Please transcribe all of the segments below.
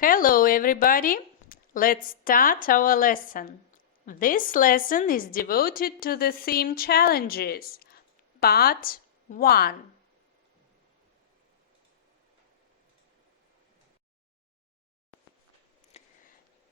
Hello everybody! Let's start our lesson. This lesson is devoted to the theme challenges, part 1.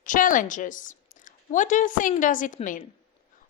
Challenges. What do you think does it mean?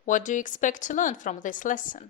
What do you expect to learn from this lesson?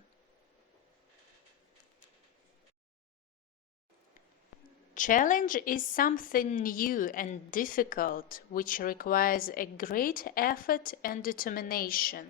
Challenge is something new and difficult which requires a great effort and determination.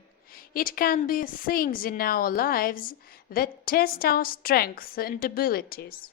It can be things in our lives that test our strengths and abilities.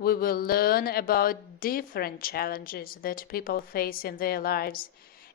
We will learn about different challenges that people face in their lives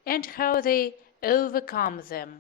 and how they overcome them.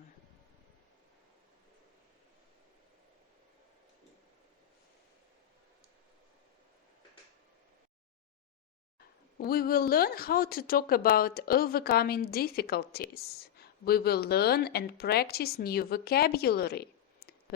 We will learn how to talk about overcoming difficulties. We will learn and practice new vocabulary,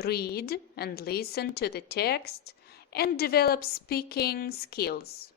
read and listen to the text, and develop speaking skills.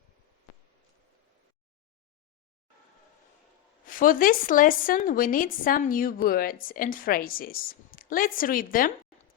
For this lesson, we need some new words and phrases. Let's read them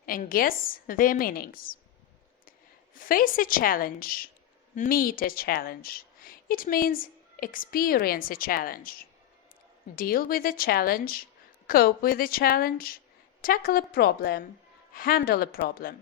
and guess their meanings. Face a challenge, meet a challenge. It means experience a challenge. Deal with a challenge, cope with a challenge, tackle a problem, handle a problem.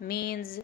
Means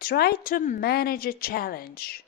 try to manage a challenge.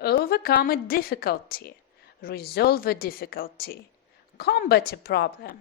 Overcome a difficulty, resolve a difficulty, combat a problem.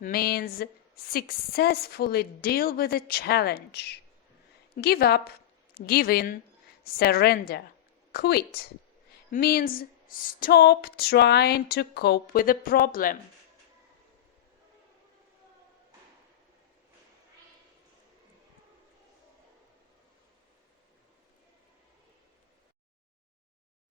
Means successfully deal with a challenge. Give up, give in, surrender, quit. Means stop trying to cope with a problem.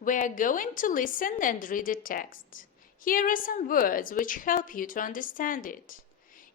We are going to listen and read a text. Here are some words which help you to understand it.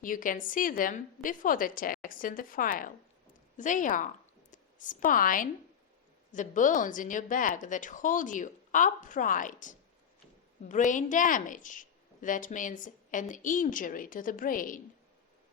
You can see them before the text in the file. They are spine, the bones in your back that hold you upright. Brain damage, that means an injury to the brain.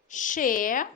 Share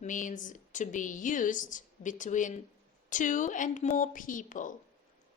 means to be used between two and more people.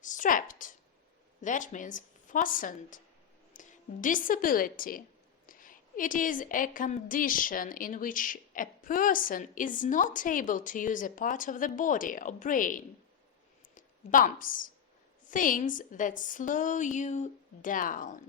Strapped, that means fastened. Disability, it is a condition in which a person is not able to use a part of the body or brain. Bumps, things that slow you down.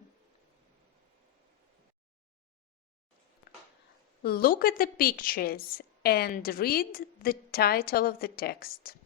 Look at the pictures and read the title of the text.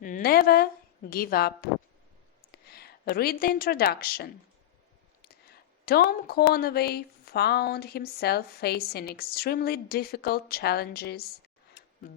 Never give up. Read the introduction. Tom Conway found himself facing extremely difficult challenges,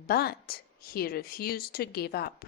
but he refused to give up.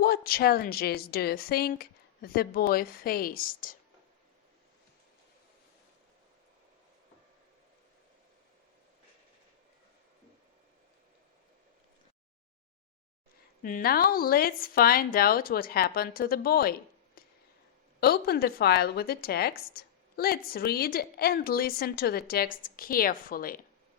What challenges do you think the boy faced? Now let's find out what happened to the boy. Open the file with the text. Let's read and listen to the text carefully.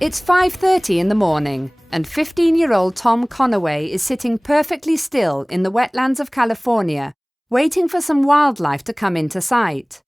It's 5:30 in the morning, and 15-year-old Tom Conway is sitting perfectly still in the wetlands of California, waiting for some wildlife to come into sight.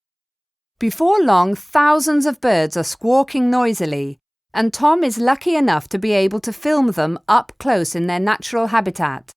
Before long, thousands of birds are squawking noisily, and Tom is lucky enough to be able to film them up close in their natural habitat.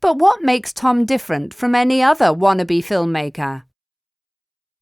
But what makes Tom different from any other wannabe filmmaker?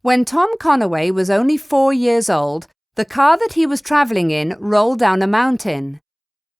When Tom Conway was only 4 years old, the car that he was travelling in rolled down a mountain.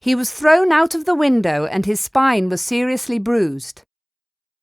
He was thrown out of the window and his spine was seriously bruised.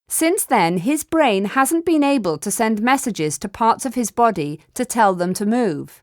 Since then, his brain hasn't been able to send messages to parts of his body to tell them to move.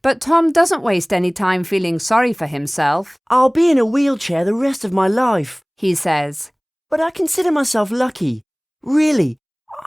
But Tom doesn't waste any time feeling sorry for himself. I'll be in a wheelchair the rest of my life, he says. But I consider myself lucky. Really,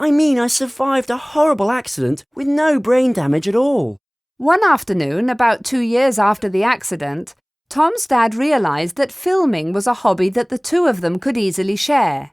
I mean, I survived a horrible accident with no brain damage at all. One afternoon, about 2 years after the accident, Tom's dad realised that filming was a hobby that the two of them could easily share.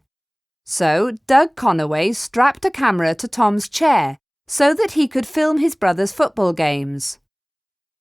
So Doug Conaway strapped a camera to Tom's chair so that he could film his brother's football games.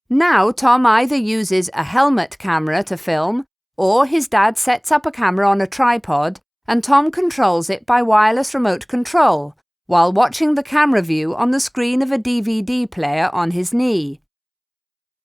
Now Tom either uses a helmet camera to film, or his dad sets up a camera on a tripod and Tom controls it by wireless remote control, while watching the camera view on the screen of a DVD player on his knee.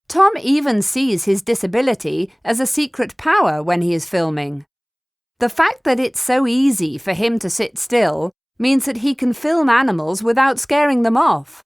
Tom even sees his disability as a secret power when he is filming. The fact that it's so easy for him to sit still means that he can film animals without scaring them off.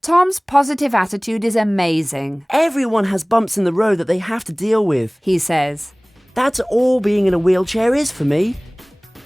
Tom's positive attitude is amazing. Everyone has bumps in the road that they have to deal with, He says. That's all being in a wheelchair is for me.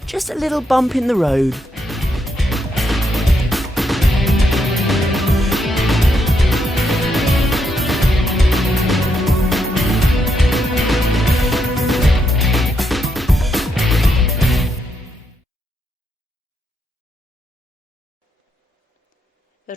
Just a little bump in the road.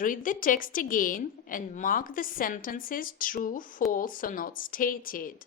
Read the text again and mark the sentences true, false, or not stated.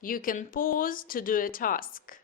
You can pause to do a task.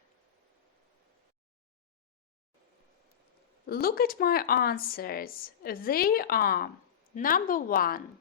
Look at my answers. They are: number 1.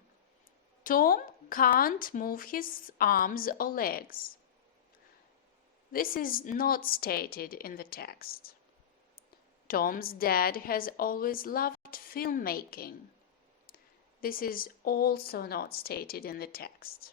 Tom can't move his arms or legs. This is not stated in the text. Tom's dad has always loved filmmaking. This is also not stated in the text.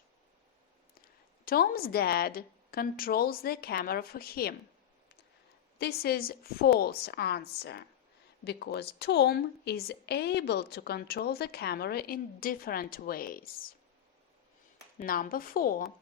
Tom's dad controls the camera for him. This is false answer, because Tom is able to control the camera in different ways. Number 4.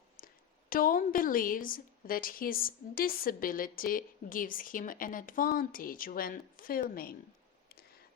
Tom believes that his disability gives him an advantage when filming.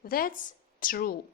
That's true.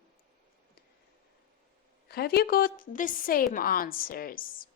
Have you got the same answers?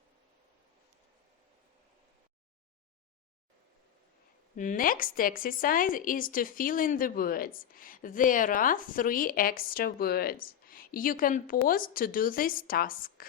Next exercise is to fill in the words. There are 3 extra words. You can pause to do this task.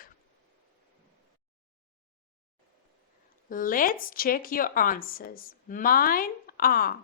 Let's check your answers. Mine are: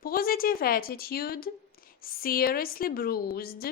positive attitude, seriously bruised,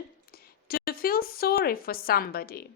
to feel sorry for somebody,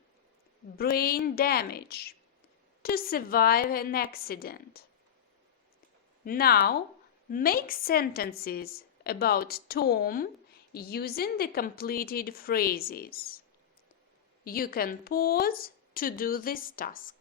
brain damage, to survive an accident. Now, make sentences about Tom using the completed phrases. You can pause to do this task.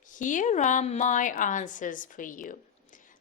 Here are my answers for you.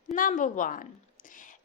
Number 1.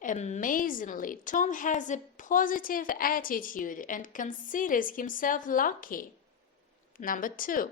Amazingly, Tom has a positive attitude and considers himself lucky. Number 2.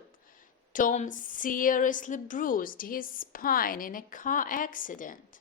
Tom seriously bruised his spine in a car accident.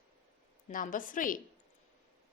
Number 3.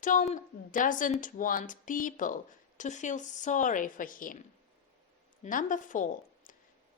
Tom doesn't want people to feel sorry for him. Number 4.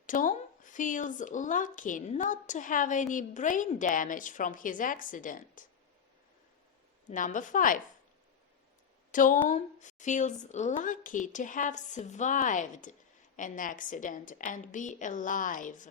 Tom feels lucky not to have any brain damage from his accident. Number 5. Tom feels lucky to have survived an accident and be alive.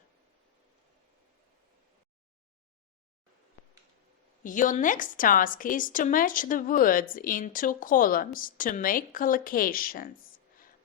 Your next task is to match the words in 2 columns to make collocations.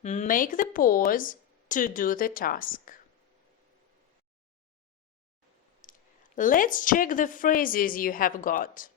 Make the pause to do the task. Let's check the phrases you have got.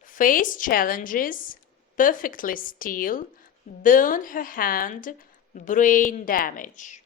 Face challenges, perfectly still, burn her hand, brain damage.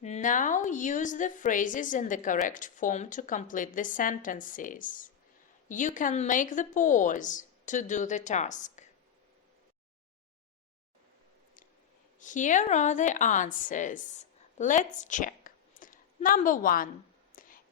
Now use the phrases in the correct form to complete the sentences. You can make the pause to do the task. Here are the answers. Let's check. Number 1.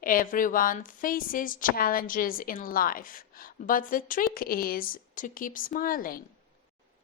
Everyone faces challenges in life, but the trick is to keep smiling.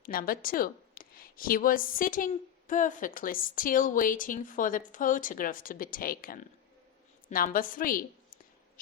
Number 2. He was sitting perfectly still waiting for the photograph to be taken. Number 3.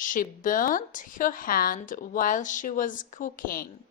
She burnt her hand while she was cooking.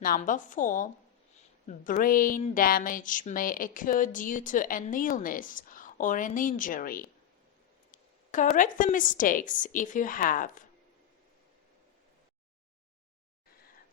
Number 4. Brain damage may occur due to an illness or an injury. Correct the mistakes if you have.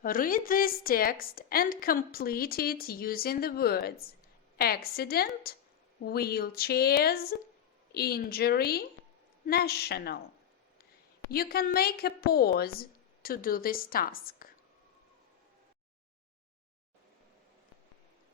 Read this text and complete it using the words accident, wheelchairs, injury, national. You can make a pause to do this task.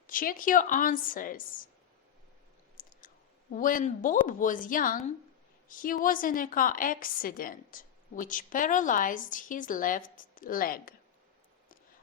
Check your answers. When Bob was young, he was in a car accident which paralyzed his left leg.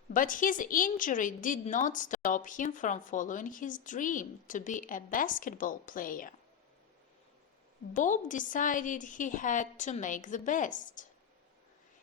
But his injury did not stop him from following his dream to be a basketball player. Bob decided he had to make the best.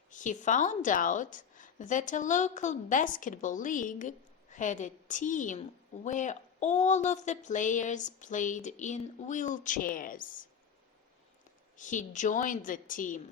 He found out that a local basketball league had a team where all of the players played in wheelchairs. He joined the team.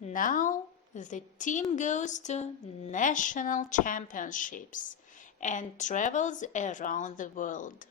Now the team goes to national championships and travels around the world.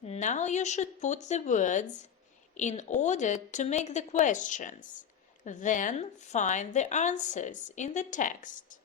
Now you should put the words in order to make the questions, then find the answers in the text.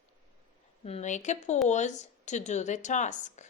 Make a pause to do the task.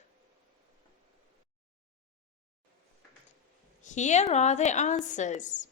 Here are the answers.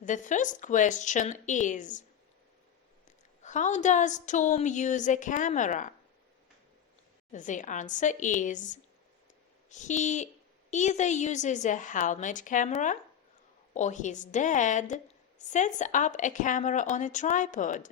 The first question is, how does Tom use a camera? The answer is, he either uses a helmet camera or his dad sets up a camera on a tripod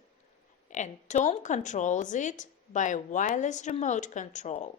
and Tom controls it by wireless remote control.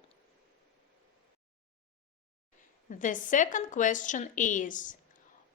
The second question is,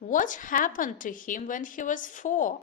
what happened to him when he was 4?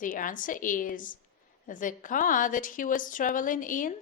The answer is, the car that he was traveling in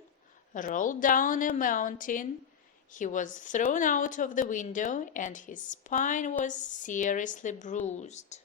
rolled down a mountain, he was thrown out of the window, and his spine was seriously bruised.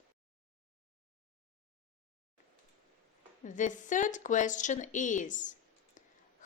The third question is,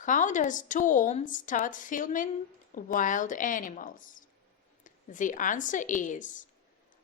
how does Tom start filming wild animals? The answer is,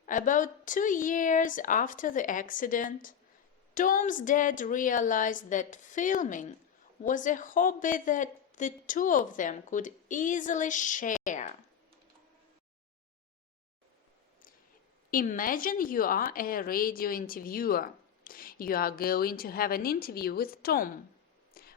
about 2 years after the accident, Tom's dad realized that filming was a hobby that the two of them could easily share. Imagine you are a radio interviewer. You are going to have an interview with Tom.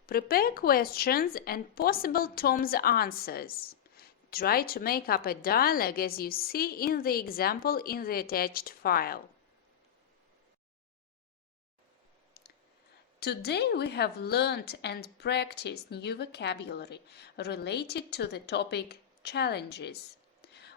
Prepare questions and possible Tom's answers. Try to make up a dialogue as you see in the example in the attached file. Today we have learned and practiced new vocabulary related to the topic challenges.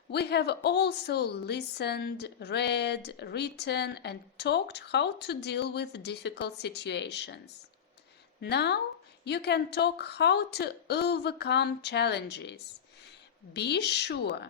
We have also listened, read, written and talked how to deal with difficult situations. Now you can talk how to overcome challenges. Be sure,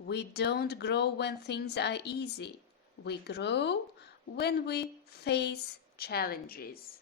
we don't grow when things are easy. We grow when we face challenges.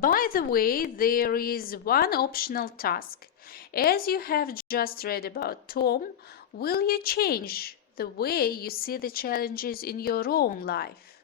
By the way, there is one optional task. As you have just read about Tom, will you change the way you see the challenges in your own life?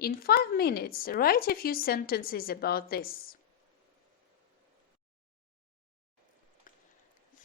In 5 minutes, write a few sentences about this.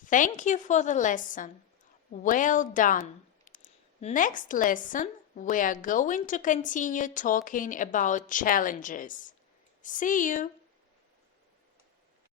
Thank you for the lesson. Well done. Next lesson, we are going to continue talking about challenges. See you!